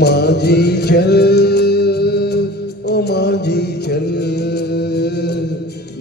माझी चल ओ माझी चल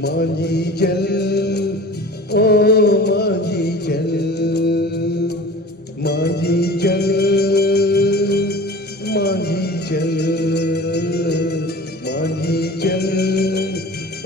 माझी चल ओ माझी चल माझी चल माझी चल माझी चल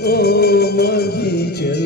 ओ माझी चल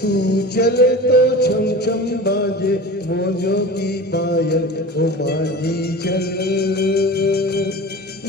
तू चले तो छम छम बाजे मौजों की पायल ओ माझी चल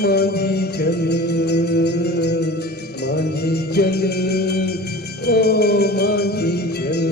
माझी चल माझी चल ओ माझी चल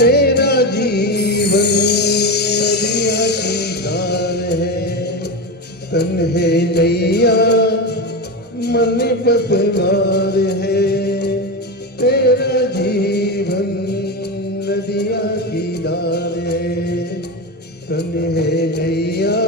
तेरा जीवन नदिया की धार है तन है नैया मन पतवार है तेरा जीवन नदिया की धार है तन है नैया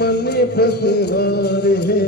मन पतवार है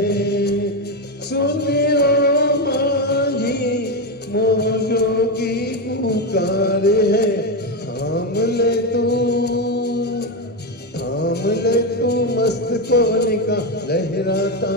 सुने ओ माझी मौजों की पुकार है थाम ले तू मस्त कोने का लहराता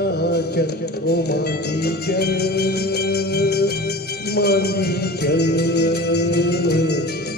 चल ओ माझी चल माझी चल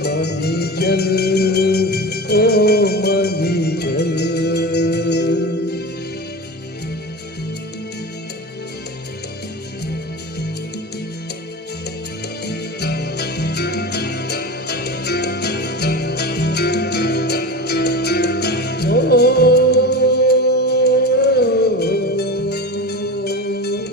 माझी चल ओ माझी चल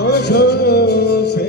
आँखों से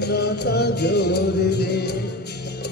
नाता जोड़ दे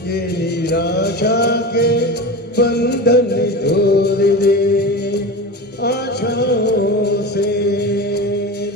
ये निराशा के बंधन जोड़ दे आँखों से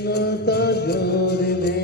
नाता जोड़ दे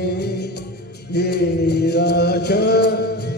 ये निराशा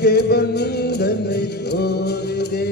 के बंधन तोड़ दे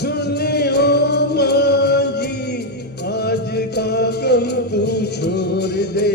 सुने ओ माझी आज का गम तू छोड़ दे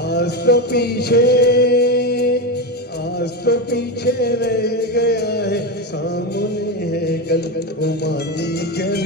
आज तो पीछे रह गया है सामने है कल ओ माझी चल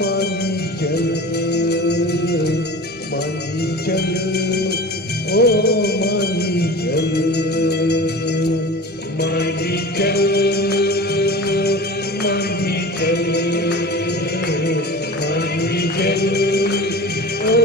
माझी चल माझी चल ओ माझी चल माझी चल माझी चल माझी चल ओ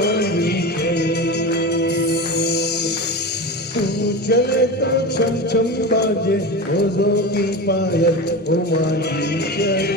माझी चले तो छम छम बाजे रोजों की पायल ओ माझी चल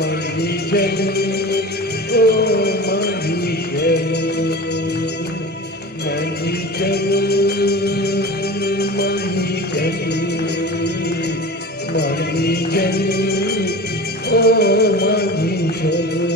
माझी चल ओ माझी चल माझी चल माझी चल माझी चल ओ माझी चल